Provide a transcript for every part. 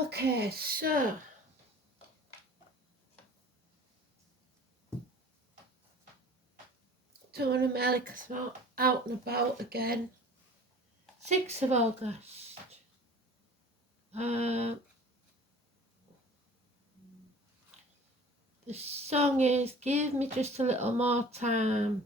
Okay, so doing America out and about again. 6th of August. The song is Give Me Just a Little More Time.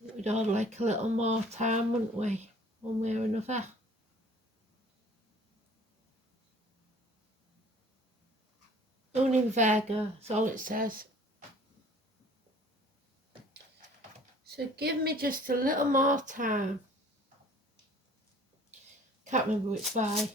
We'd all like a little more time, wouldn't we? One way or another. Only Vega, that's all it says. So give me just a little more time. Can't remember which by.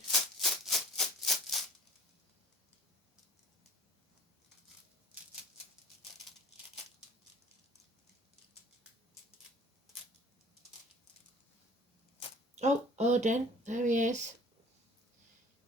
Oh, Odin, there he is.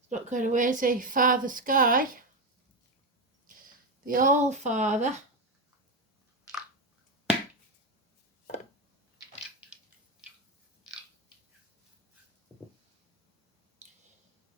He's not going away, is he? Father Sky. The All Father.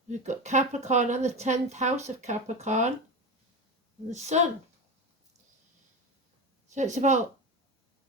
We've got Capricorn on the 10th house of Capricorn and the Sun. So it's about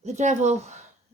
the devil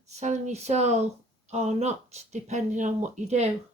selling your soul or not, depending on what you do.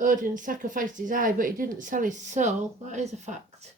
Odin sacrificed his eye, but he didn't sell his soul. That is a fact.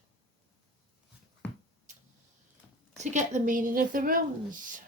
To get the meaning of the runes.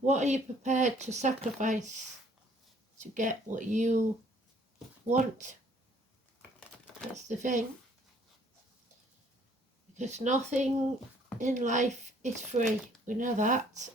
What are you prepared to sacrifice to get what you want? That's the thing. Because nothing in life is free. We know that.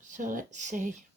So let's see.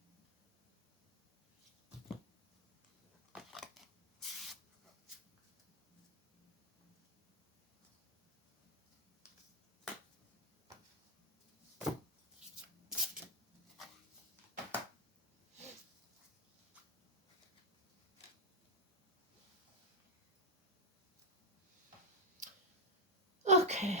Okay,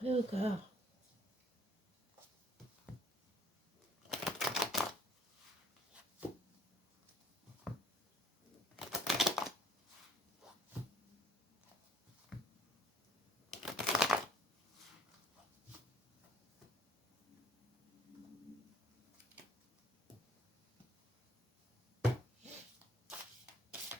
here we go.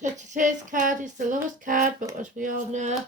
So today's card is the lowest card, but as we all know,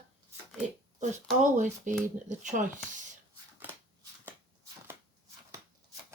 it has always been the choice.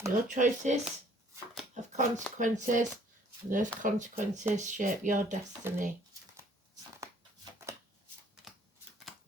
Your choices have consequences, and those consequences shape your destiny.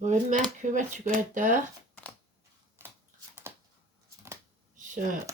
We're in Mercury retrograde there. So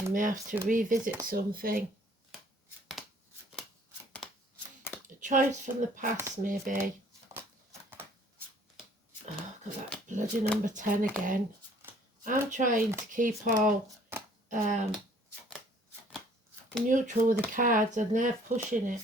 you may have to revisit something. A choice from the past, maybe. Oh, got that bloody number 10 again. I'm trying to keep all neutral with the cards, and they're pushing it.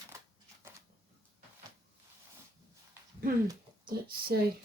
Let's see.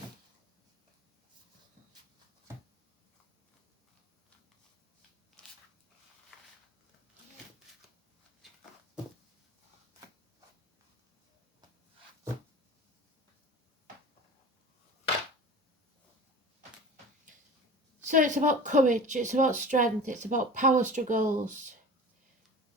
So it's about courage, it's about strength, it's about power struggles.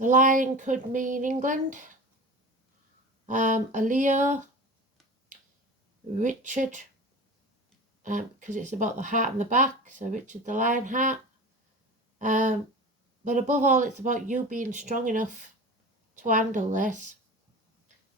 The lion could mean England. A Leo, Richard, because it's about the heart and the back, so Richard the lion heart. But above all, it's about you being strong enough to handle this.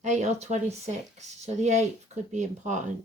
8 or 26, so the 8th could be important.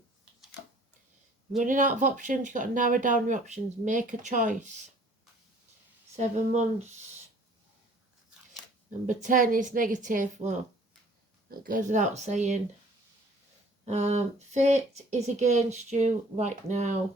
Running out of options, you've got to narrow down your options. Make a choice. 7 months. Number 10 is negative. Well, that goes without saying. Fate is against you right now.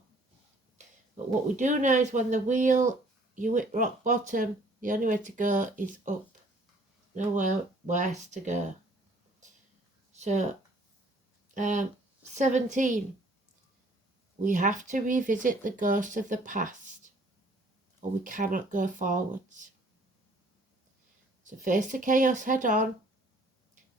But what we do know is when the wheel, you hit rock bottom, the only way to go is up. Nowhere worse to go. So, 17. We have to revisit the ghosts of the past, or we cannot go forwards. So face the chaos head on,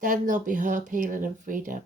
then there'll be hope, healing and freedom.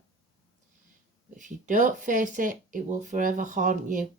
If you don't face it, it will forever haunt you.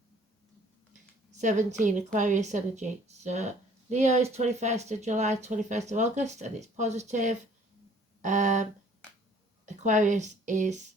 17, Aquarius energy. So Leo is 21st of July, 21st of August, and it's positive. Aquarius is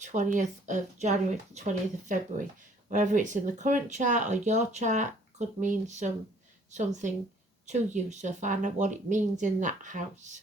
20th of January to 20th of February. Wherever it's in the current chart or your chart could mean something to you. So find out what it means in that house.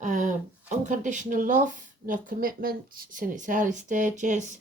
Unconditional love, no commitment, it's in its early stages.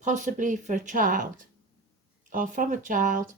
Possibly for a child or from a child.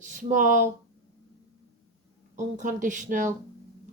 Small, unconditional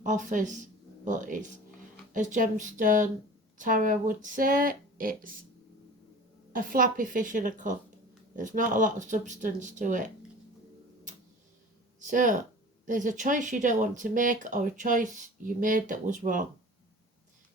offers, but it's, as Gemstone Tarot would say, it's a flappy fish in a cup. There's not a lot of substance to it. So, there's a choice you don't want to make, or a choice you made that was wrong.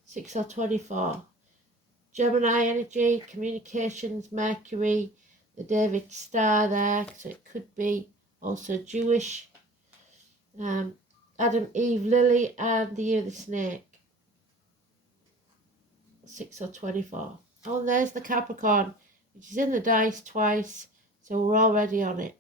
6 or 24. Gemini energy, communications, Mercury, the David star there, so it could be also Jewish. Adam, Eve, Lily, and the year of the snake. 6 or 24. Oh, and there's the Capricorn, which is in the dice twice, so we're already on it.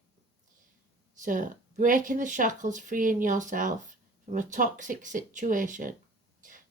So, breaking the shackles, freeing yourself from a toxic situation,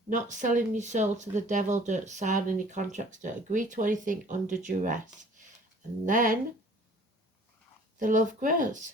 not selling your soul to the devil, don't sign any contracts, don't agree to anything under duress. And then the love grows.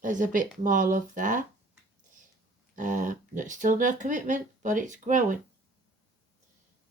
There's a bit more love there. Still no commitment, but it's growing.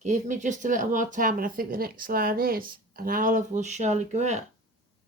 Give me just a little more time, and I think the next line is, and our love will surely grow.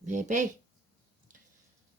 Maybe.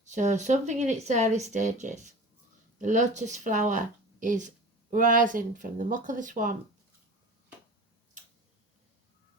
So something in its early stages. The lotus flower is rising from the muck of the swamp.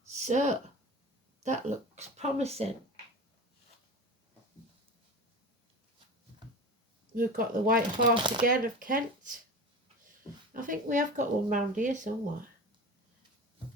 So that looks promising. We've got the white horse again of Kent. I think we have got one round here somewhere.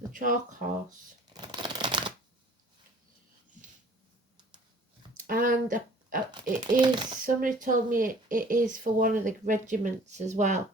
The chalk horse. And it is, somebody told me it is for one of the regiments as well.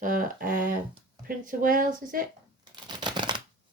For Prince of Wales, is it?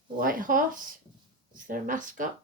The white horse. Is there a mascot?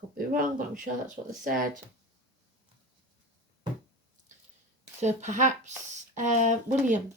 Could be wrong, but I'm sure that's what they said. So perhaps William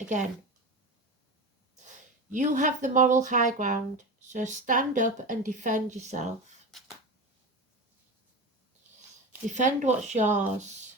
again. You have the moral high ground, so stand up and defend yourself. Defend what's yours.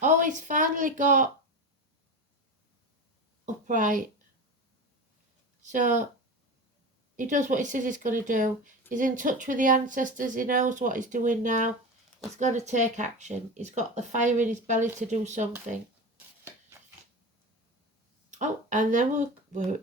Oh, he's finally got upright. So he does what he says he's going to do. He's in touch with the ancestors. He knows what he's doing now. He's got to take action. He's got the fire in his belly to do something. Oh, and then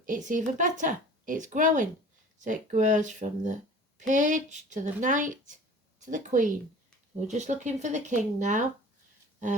it's even better. It's growing. So it grows from the page to the knight to the queen. We're just looking for the king now.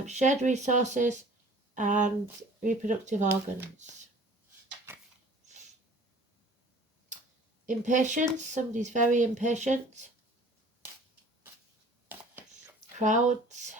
Shared resources and reproductive organs. Impatience. Somebody's very impatient. Crowds.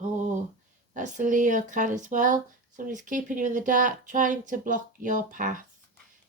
Oh, that's the Leo card as well. Somebody's keeping you in the dark, trying to block your path.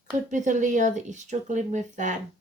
Could be the Leo that you're struggling with then.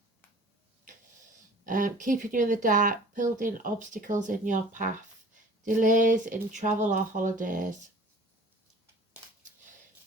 Keeping you in the dark, building obstacles in your path. Delays in travel or holidays.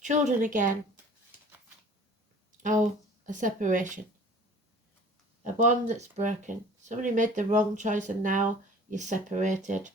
Children again. Oh, a separation. A bond that's broken. Somebody made the wrong choice and now you're separated.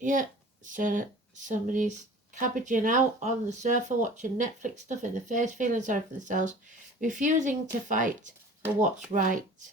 Yeah, so somebody's cabbaging out on the sofa, watching Netflix stuff in the face, feeling sorry for themselves, refusing to fight for what's right,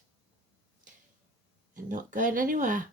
and not going anywhere,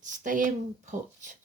staying put,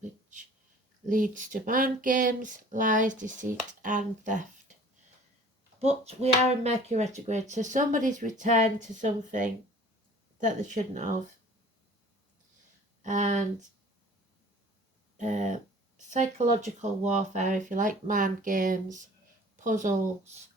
which leads to mind games, lies, deceit, and theft. But we are in Mercury retrograde, so somebody's returned to something that they shouldn't have. And psychological warfare, if you like, mind games, puzzles,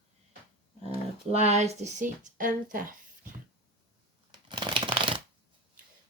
lies, deceit, and theft.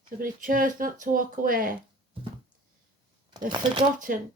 Somebody chose not to walk away. They've forgotten.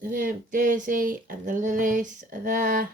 The name Daisy and the lilies are there.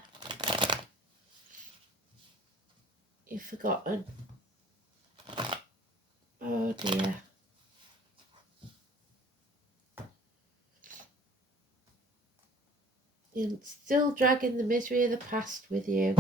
You've forgotten. Oh dear. You're still dragging the misery of the past with you.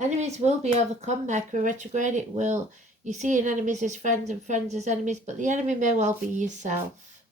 Enemies will be overcome. Mercury retrograde, it will. You see enemies as friends and friends as enemies, but the enemy may well be yourself.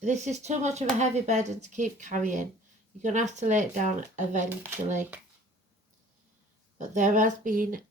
This is too much of a heavy burden to keep carrying. You're going to have to lay it down eventually. But there has been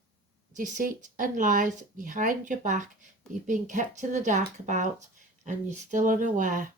deceit and lies behind your back that you've been kept in the dark about, and you're still unaware,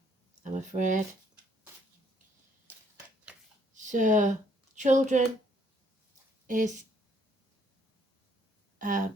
I'm afraid. So, children is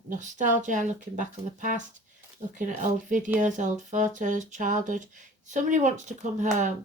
nostalgia, looking back on the past, looking at old videos, old photos, childhood. Somebody wants to come home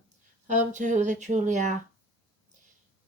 to who they truly are.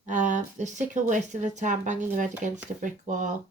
They're sick of wasting their time banging their head against a brick wall.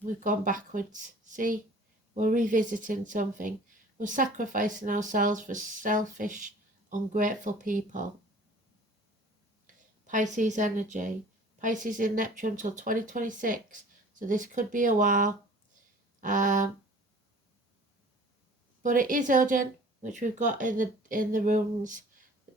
We've gone backwards. See, we're revisiting something. We're sacrificing ourselves for selfish, ungrateful people. Pisces energy. Pisces in Neptune until 2026. So this could be a while. But it is Odin, which we've got in the runes.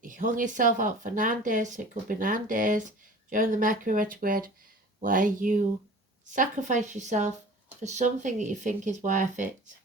He hung himself out for 9 days, so it could be 9 days during the Mercury retrograde where you sacrifice yourself for something that you think is worth it.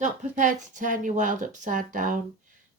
Not prepared to turn your world upside down,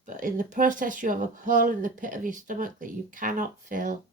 but in the process you have a hole in the pit of your stomach that you cannot fill.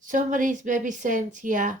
Somebody's maybe saying to you,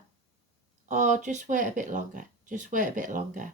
oh, just wait a bit longer, just wait a bit longer.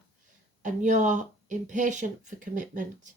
And you're impatient for commitment.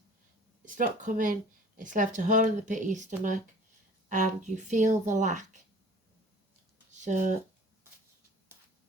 It's not coming, it's left a hole in the pit of your stomach, and you feel the lack. So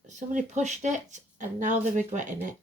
somebody pushed it and now they're regretting it.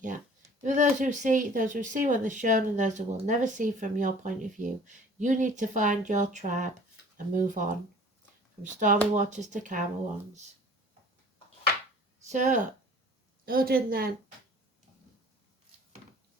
Yeah. There are those who see when they're shown, and those who will never see from your point of view. You need to find your tribe and move on from stormy waters to calmer ones. So, Odin then.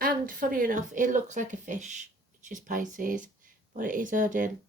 And funny enough, it looks like a fish, which is Pisces, but it is Odin.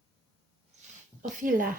Ophila.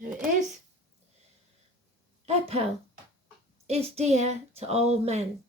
There it is. Epel is dear to all men,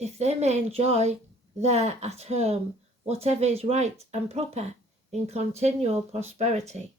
if they may enjoy there at home whatever is right and proper in continual prosperity.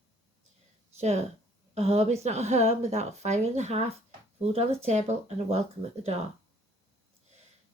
So, a home is not a home without a fire in the hearth, food on the table, and a welcome at the door.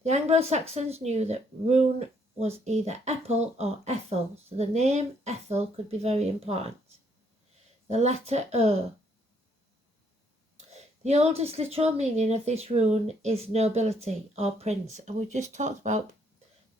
The Anglo-Saxons knew that rune was either Epel or Ethel, so the name Ethel could be very important. The letter O. The oldest literal meaning of this rune is nobility or prince, and we just talked about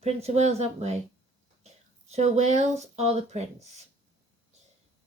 Prince of Wales, haven't we? So Wales or the prince.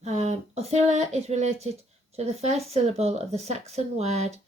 Othila is related to the first syllable of the Saxon word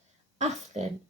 athlin,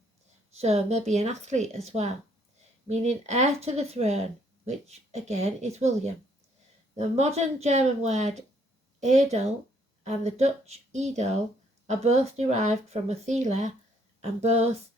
so maybe an athlete as well, meaning heir to the throne, which again is William. The modern German word edel and the Dutch edel are both derived from Othila, and both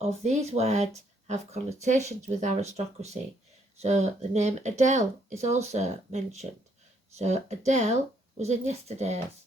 of these words have connotations with aristocracy. So the name Adele is also mentioned. So Adele was in yesterday's.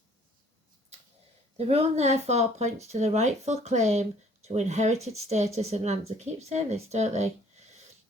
The rune therefore points to the rightful claim to inherited status and lands. They keep saying this, don't they?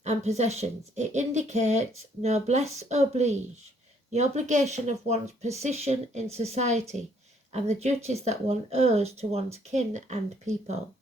And possessions. It indicates noblesse oblige, the obligation of one's position in society and the duties that one owes to one's kin and people.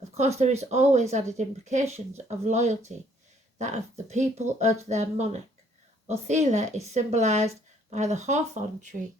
Of course, there is always added implications of loyalty that of the people owe to their monarch. Othila is symbolised by the hawthorn tree,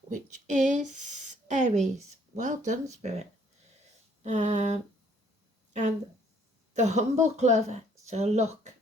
which is Aries. Well done, Spirit. And the humble clover, so luck.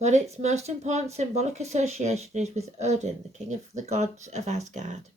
But its most important symbolic association is with Odin, the king of the gods of Asgard.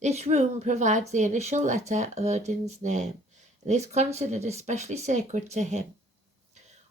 This rune provides the initial letter of Odin's name and is considered especially sacred to him.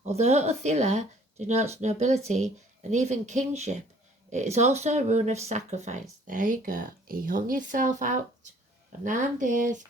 Although Othila denotes nobility and even kingship, it is also a rune of sacrifice. There you go. He hung himself out for 9 days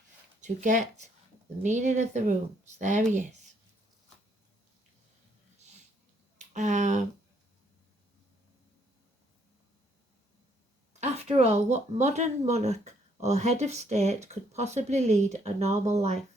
to get the meaning of the runes. There he is. After all, what modern monarch or head of state could possibly lead a normal life?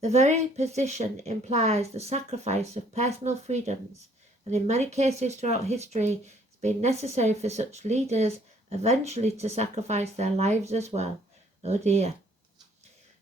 The very position implies the sacrifice of personal freedoms, and in many cases throughout history it's been necessary for such leaders eventually to sacrifice their lives as well. Oh dear.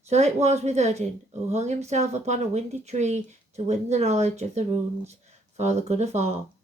So it was with Odin, who hung himself upon a windy tree to win the knowledge of the runes for the good of all,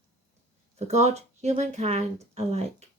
for God, humankind alike.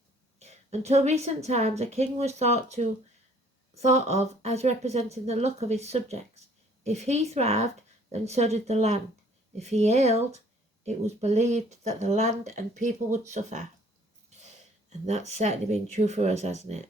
Until recent times, a king was thought of as representing the luck of his subjects. If he thrived, then so did the land. If he ailed, it was believed that the land and people would suffer. And that's certainly been true for us, hasn't it?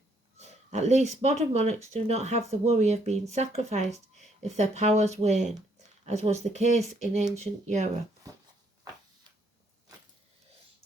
At least modern monarchs do not have the worry of being sacrificed if their powers wane, as was the case in ancient Europe.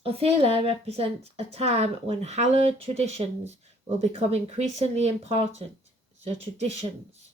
Othila represents a time when hallowed traditions will become increasingly important. So traditions.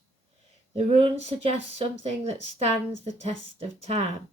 The rune suggests something that stands the test of time,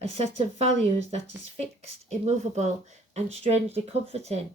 a set of values that is fixed, immovable, and strangely comforting.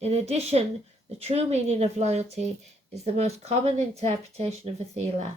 In addition, the true meaning of loyalty is the most common interpretation of Othila.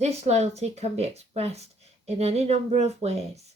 This loyalty can be expressed in any number of ways.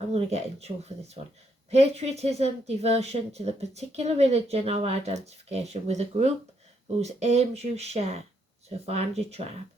I'm going to get in trouble for this one. Patriotism, devotion to the particular religion or identification with a group whose aims you share. So find your tribe.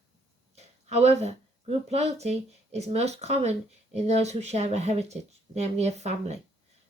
However, group loyalty is most common in those who share a heritage, namely a family.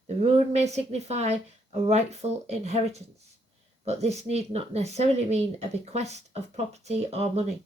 The rune may signify a rightful inheritance, but this need not necessarily mean a bequest of property or money.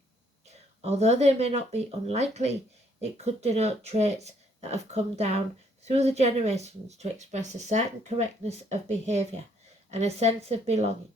Although they may not be unlikely, it could denote traits that have come down through the generations to express a certain correctness of behaviour and a sense of belonging.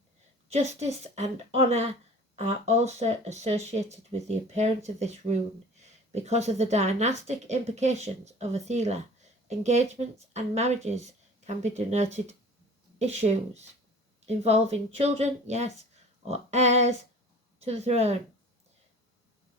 Justice and honour are also associated with the appearance of this rune. Because of the dynastic implications of Othila, engagements and marriages can be denoted issues involving children, yes, or heirs to the throne,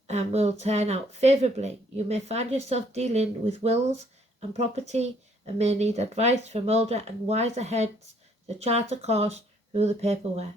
and will turn out favourably. You may find yourself dealing with wills and property and may need advice from older and wiser heads to chart a course through the paperwork.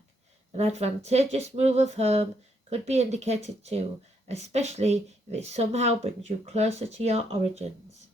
An advantageous move of home could be indicated too, especially if it somehow brings you closer to your origins.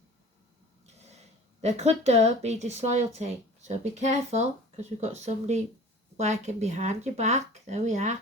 There could, though, be disloyalty. So be careful, because we've got somebody working behind your back. There we are.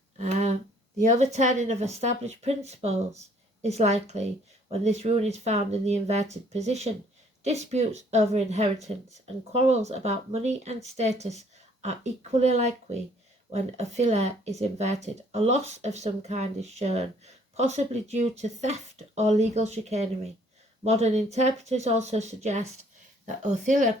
The overturning of established principles is likely when this rune is found in the inverted position. Disputes over inheritance and quarrels about money and status are equally likely when a filler is inverted. A loss of some kind is shown, possibly due to theft or legal chicanery. Modern interpreters also suggest that Othila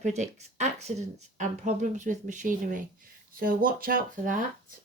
predicts accidents and problems with machinery. So watch out for that.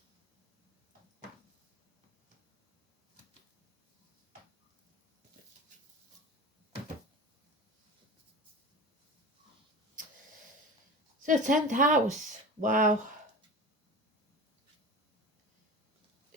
So 10th house, wow.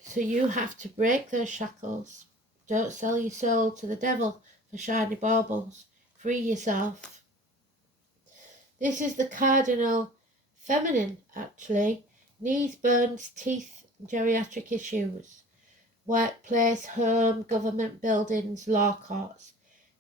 So you have to break those shackles. Don't sell your soul to the devil for shiny baubles. Free yourself. This is the cardinal feminine, actually. Knees, bones, teeth, geriatric issues. Workplace, home, government buildings, law courts.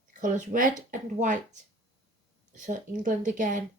The colours red and white. So England again.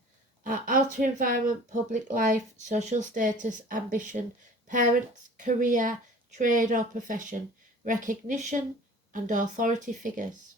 Our outer environment, public life, social status, ambition, parents, career, trade or profession, recognition and authority figures.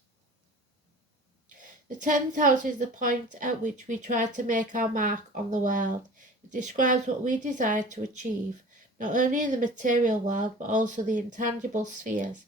The 10th house is the point at which we try to make our mark on the world. It describes what we desire to achieve, not only in the material world but also the intangible spheres.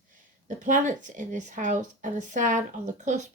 The planets in this house and the sign on the cusp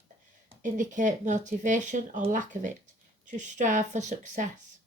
indicate motivation or lack of it to strive for success.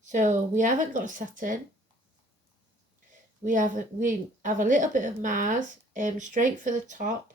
So we haven't got Saturn. We have a little bit of Mars, straight for the top,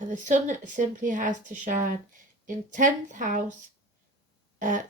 and the sun simply has to shine. In 10th house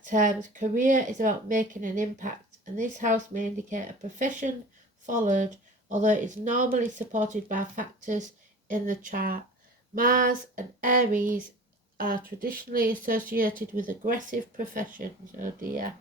terms, career is about making an impact, and this house may indicate a profession followed, although it is normally supported by factors in the chart. Mars and Aries are traditionally associated with aggressive professions, oh dear,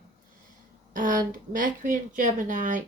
and Mercury and Gemini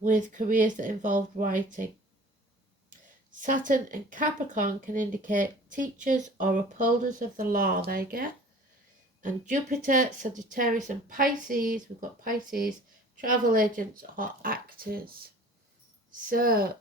with careers that involve writing. Saturn and Capricorn can indicate teachers or upholders of the law, there you go. And Jupiter, Sagittarius and Pisces, we've got Pisces, travel agents or actors. So,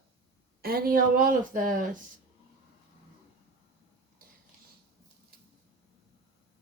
any or all of those.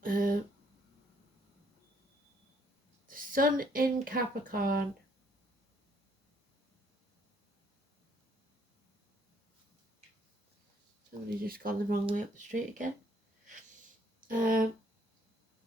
The sun in Capricorn. Somebody's just gone the wrong way up the street again.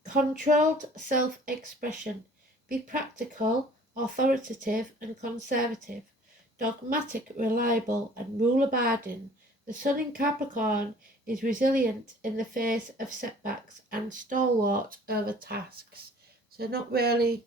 Controlled self-expression. Be practical, authoritative and conservative. Dogmatic, reliable and rule-abiding. The sun in Capricorn is resilient in the face of setbacks and stalwart over tasks. So not really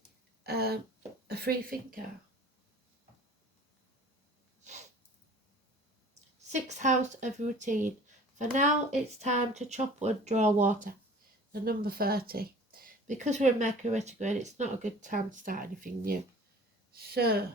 a free thinker. 6th house of routine. For now, it's time to chop wood, draw water. The number 30. Because we're in Mercury retrograde, it's not a good time to start anything new. So,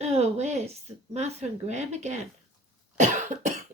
oh wait, it's Martha and Graham again.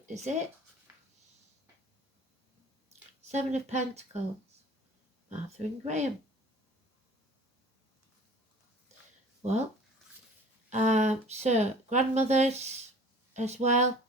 Is it? 7 of Pentacles. Martha and Graham. Well, so grandmothers as well.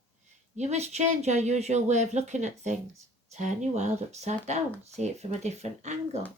You must change your usual way of looking at things. Turn your world upside down. See it from a different angle.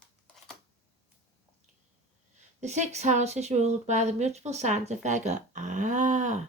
The 6th house is ruled by the mutable signs of Virgo. The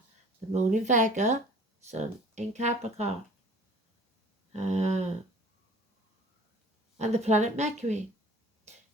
moon in Virgo, sun in Capricorn. And the planet Mercury.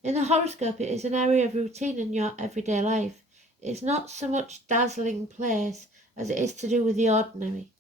In the horoscope, it is an area of routine in your everyday life. It is not so much dazzling place as it is to do with the ordinary.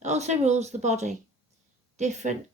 It also rules the body, different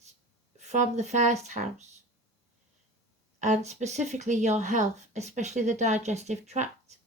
from the 1st house, and specifically your health, especially the digestive tract.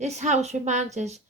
This house reminds us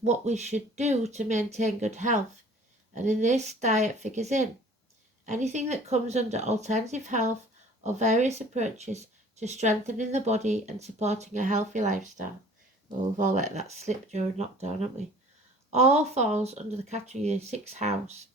what we should do to maintain good health, and in this diet figures in. Anything that comes under alternative health or various approaches to strengthening the body and supporting a healthy lifestyle. Well, we've all let that slip during lockdown, haven't we? All falls under the category of the sixth house.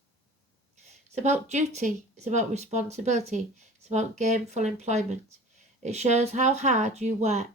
It's about duty, it's about responsibility, it's about gainful employment. It shows how hard you work,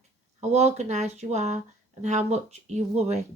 how organised you are, and how much you worry.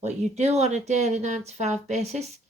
What you do on a daily 9 to 5 basis,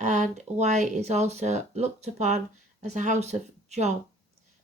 and why it is also looked upon as a house of job.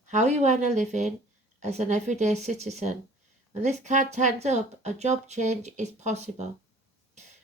How you earn a living as an everyday citizen. When this card turns up, a job change is possible.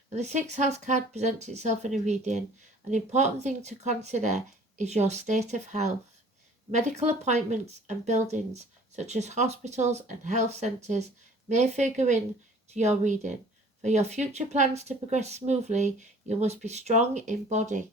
When the sixth house card presents itself in a reading, an important thing to consider is your state of health. Medical appointments and buildings, such as hospitals and health centres, may figure in to your reading. For your future plans to progress smoothly, you must be strong in body.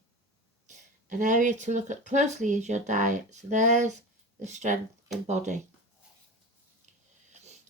An area to look at closely is your diet. So there's the strength in body.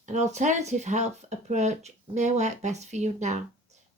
An alternative health approach may work best for you now.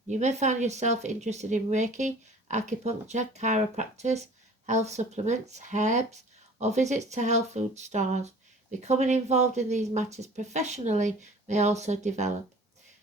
You may find yourself interested in Reiki, acupuncture, chiropractors, health supplements, herbs, or visits to health food stores. Becoming involved in these matters professionally may also develop.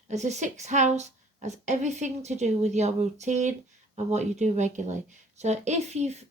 As the sixth house has everything to do with your routine and what you do regularly. So if you've,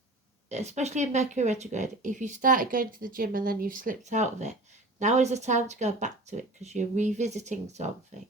especially in Mercury retrograde, if you started going to the gym and then you've slipped out of it, now is the time to go back to it because you're revisiting something.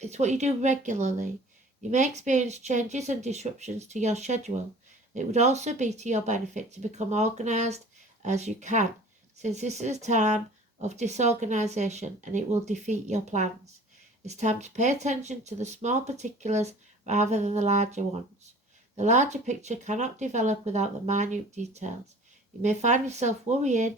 It's what you do regularly. You may experience changes and disruptions to your schedule. It would also be to your benefit to become organised as you can, since this is a time of disorganisation and it will defeat your plans. It's time to pay attention to the small particulars rather than the larger ones. The larger picture cannot develop without the minute details. You may find yourself worrying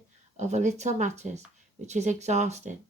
over little matters, which is exhausting.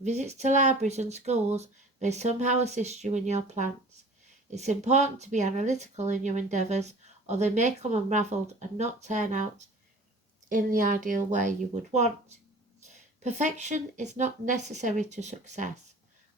Visits to libraries and schools may somehow assist you in your plans. It's important to be analytical in your endeavours, or they may come unravelled and not turn out in the ideal way you would want. Perfection is not necessary to success.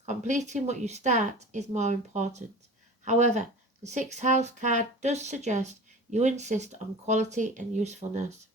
Completing what you start is more important. However, the sixth house card does suggest you insist on quality and usefulness.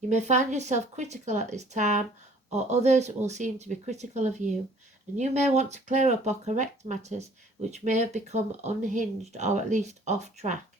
You may find yourself critical at this time, or others will seem to be critical of you, and you may want to clear up or correct matters which may have become unhinged or at least off track.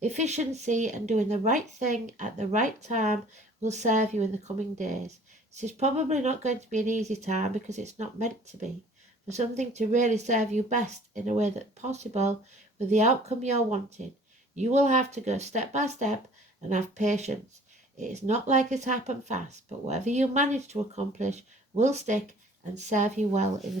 Efficiency and doing the right thing at the right time will serve you in the coming days. This is probably not going to be an easy time because it's not meant to be. For something to really serve you best in a way that's possible with the outcome you're wanting, you will have to go step by step and have patience. It is not likely to happen fast, but whatever you manage to accomplish will stick and serve you well in the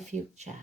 future.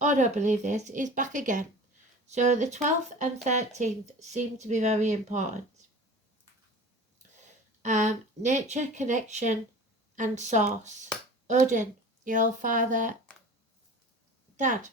Oh, I don't believe this. It's back again. So the 12th and 13th seem to be very important. Nature, connection, and source. Odin, your father, dad.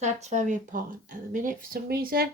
That's very important. At the minute, for some reason,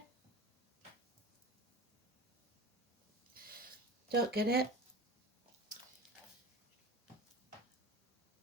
don't get it.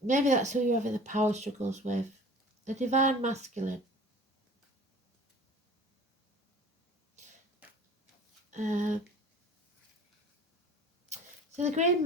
Maybe that's who you're having the power struggles with. The divine masculine. So the green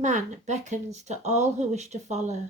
man beckons to all who wish to follow.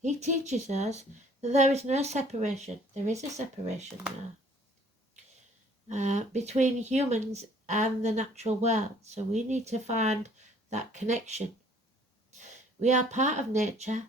He teaches us that there is no separation. There is a separation there between humans and the natural world. So we need to find that connection. We are part of nature.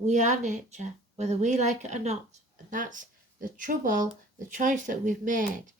We are nature, whether we like it or not. And that's the trouble, the choice that we've made.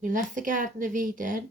We left the Garden of Eden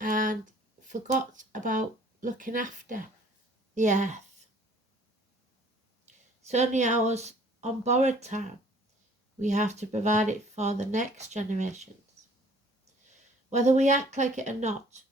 and forgot about looking after the earth. It's only ours on borrowed time. We have to provide it for the next generations. Whether we act like it or not,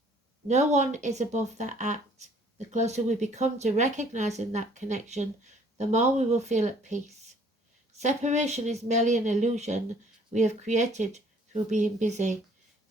no one is above that act. The closer we become to recognizing that connection, the more we will feel at peace. Separation is merely an illusion we have created through being busy.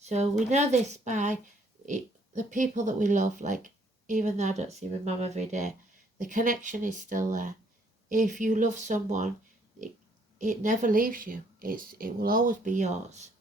So we know this by the people that we love, like even though I don't see my mum every day, the connection is still there. If you love someone, it never leaves you. It will always be yours.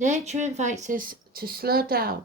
Nature invites us to slow down,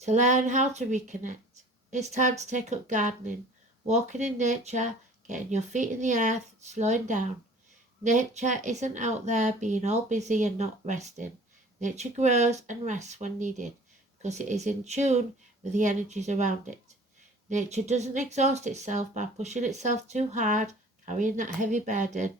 to learn how to reconnect. It's time to take up gardening, walking in nature, getting your feet in the earth, slowing down. Nature isn't out there being all busy and not resting. Nature grows and rests when needed because it is in tune with the energies around it. Nature doesn't exhaust itself by pushing itself too hard, carrying that heavy burden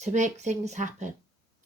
to make things happen.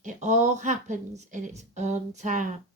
It all happens in its own time.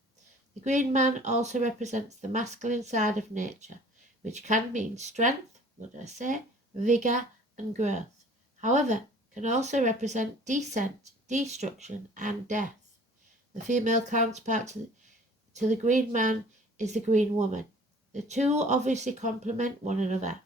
The green man also represents the masculine side of nature, which can mean strength, vigour and growth. However, can also represent descent, destruction and death. The female counterpart to the green man is the green woman. The two obviously complement one another,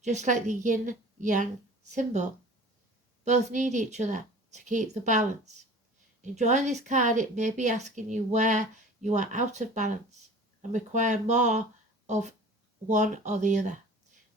just like the yin-yang symbol. Both need each other to keep the balance. In drawing this card, it may be asking you where you are out of balance and require more of one or the other.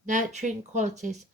Nurturing qualities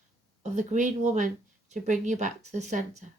of the green woman to bring you back to the centre.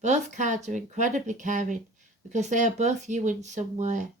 Both cards are incredibly caring because they are both you in some way.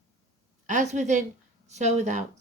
As within, so without.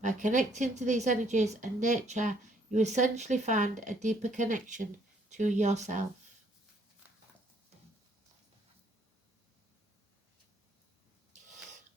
By connecting to these energies and nature, you essentially find a deeper connection to yourself.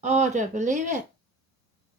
Oh, I don't believe it.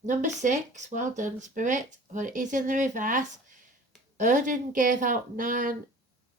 Number 6, well done, Spirit. But it is in the reverse. Odin gave out 9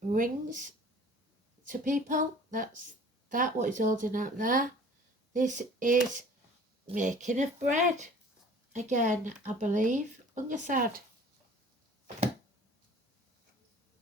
rings to people. That's what he's holding out there. This is making of bread. Again, I believe. Ungasad.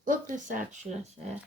Ungasad, should I say.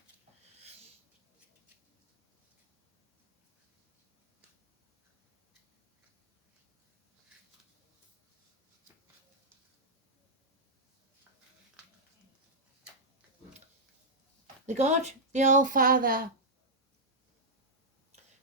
The God, the All-Father.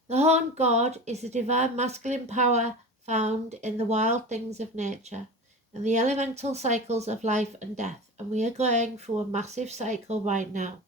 The horned God is the divine masculine power found in the wild things of nature and the elemental cycles of life and death. And we are going through a massive cycle right now.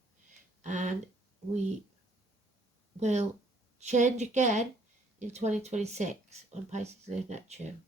And we will change again in 2026 when Pisces leave Neptune.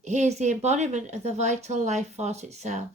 He is the embodiment of the vital life force itself.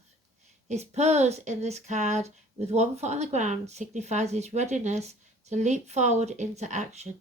His pose in this card with one foot on the ground signifies his readiness to leap forward into action.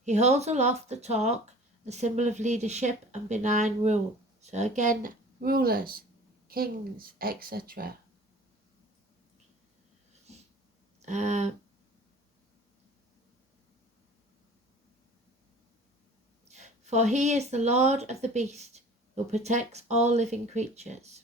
He holds aloft the torque, a symbol of leadership and benign rule. So again, rulers, kings, etc. For he is the Lord of the Beast, who protects all living creatures.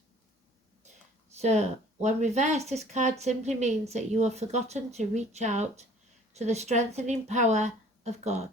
So, when reversed, this card simply means that you have forgotten to reach out to the strengthening power of God.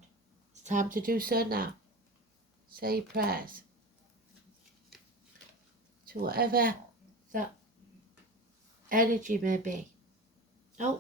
It's time to do so now. Say your prayers to whatever that energy may be. Oh,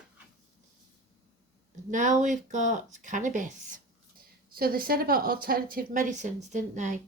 and now we've got cannabis. So they said about alternative medicines, didn't they?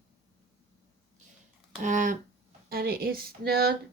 And it is known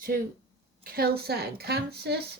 to kill certain cancers.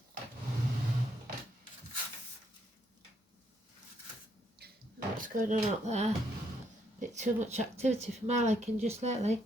What's going on out there? A bit too much activity for my liking just lately.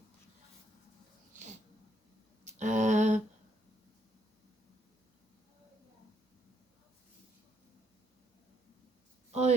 Oh,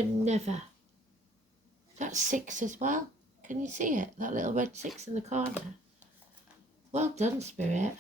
never. That's 6 as well. Can you see it? That little red 6 in the corner. Well done, Spirit.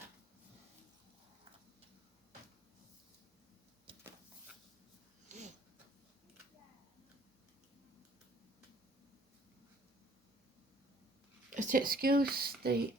Just excuse the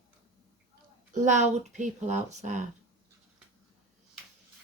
loud people outside.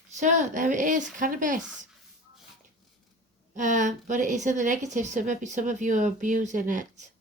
So, there it is, cannabis. But it is in the negative, so maybe some of you are abusing it.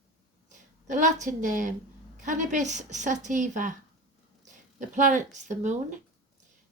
The Latin name, Cannabis sativa. The planets, the Moon,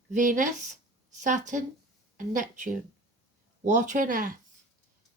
Venus, Saturn and Neptune. Water and Earth.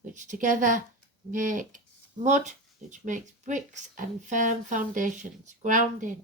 which together make mud, which makes bricks and firm foundations, grounding.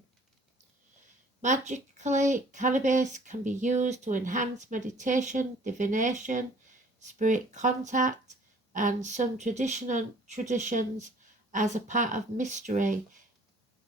Magically, cannabis can be used to enhance meditation, divination, spirit contact, and some traditions as a part of mystery,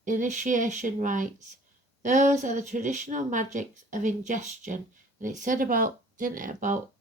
initiation rites. Those are the traditional magics of ingestion. And it said about, didn't it, about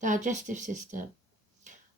digestive system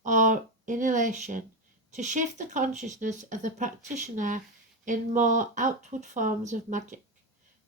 or inhalation, to shift the consciousness of the practitioner in more outward forms of magic.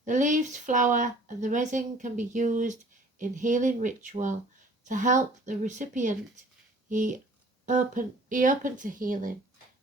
The leaves, flower, and the resin can be used in healing ritual to help the recipient be open to healing,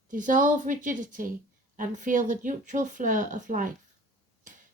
dissolve rigidity, and feel the neutral flow of life.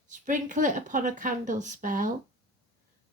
Sprinkle it upon a candle spell.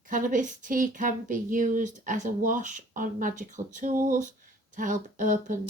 Cannabis tea can be used as a wash on magical tools to help open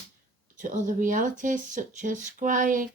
to other realities, such as scrying,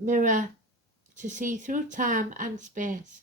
mirror, to see through time and space,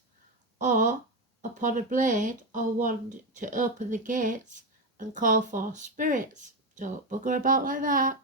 or upon a blade or wand to open the gates and call for spirits. Don't bugger about like that.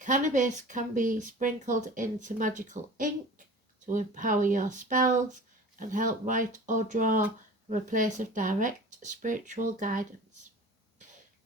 Cannabis can be sprinkled into magical ink to empower your spells and help write or draw from a place of direct spiritual guidance.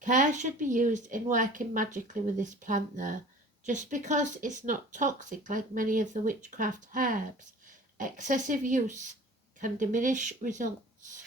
Care should be used in working magically with this plant though. Just because it's not toxic like many of the witchcraft herbs, excessive use can diminish results.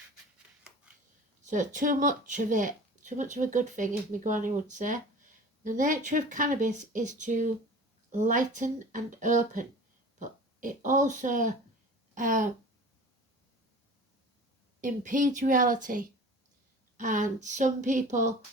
So too much of it, too much of a good thing, as my granny would say. The nature of cannabis is to lighten and open, but it also impedes reality, and some people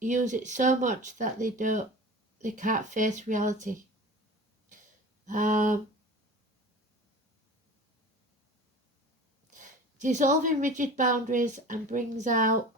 use it so much that they can't face reality. Dissolving rigid boundaries and brings out,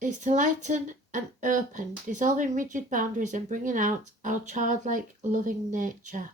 it's to lighten and open, dissolving rigid boundaries and bringing out our childlike, loving nature.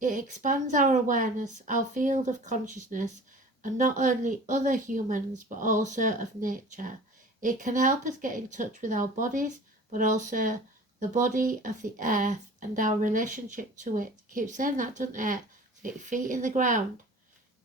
It expands our awareness, our field of consciousness, and not only other humans, but also of nature. It can help us get in touch with our bodies, but also the body of the earth and our relationship to it. Keep saying that, doesn't it? Get your feet in the ground.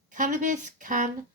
Cannabis can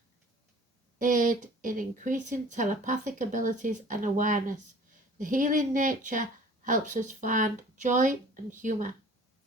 aid in increasing telepathic abilities and awareness. The healing nature helps us find joy and humour,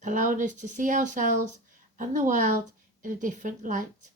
allowing us to see ourselves and the world in a different light,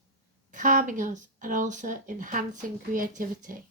calming us and also enhancing creativity.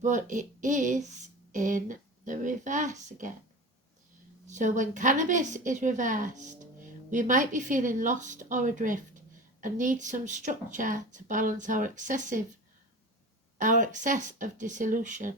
But it is in the reverse again. So when cannabis is reversed, we might be feeling lost or adrift and need some structure to balance our excess of dissolution.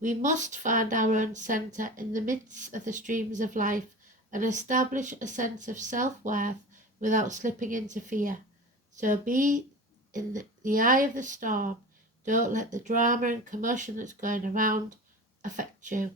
We must find our own centre in the midst of the streams of life and establish a sense of self-worth without slipping into fear. So be in the eye of the storm. Don't let the drama and commotion that's going around affect you.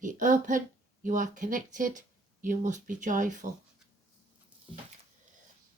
Be open. You are connected. You must be joyful.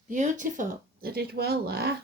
Beautiful. I did well there.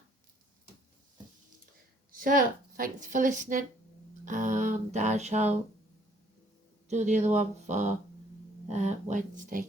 So, thanks for listening. And I shall do the other one for Wednesday.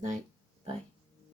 Night.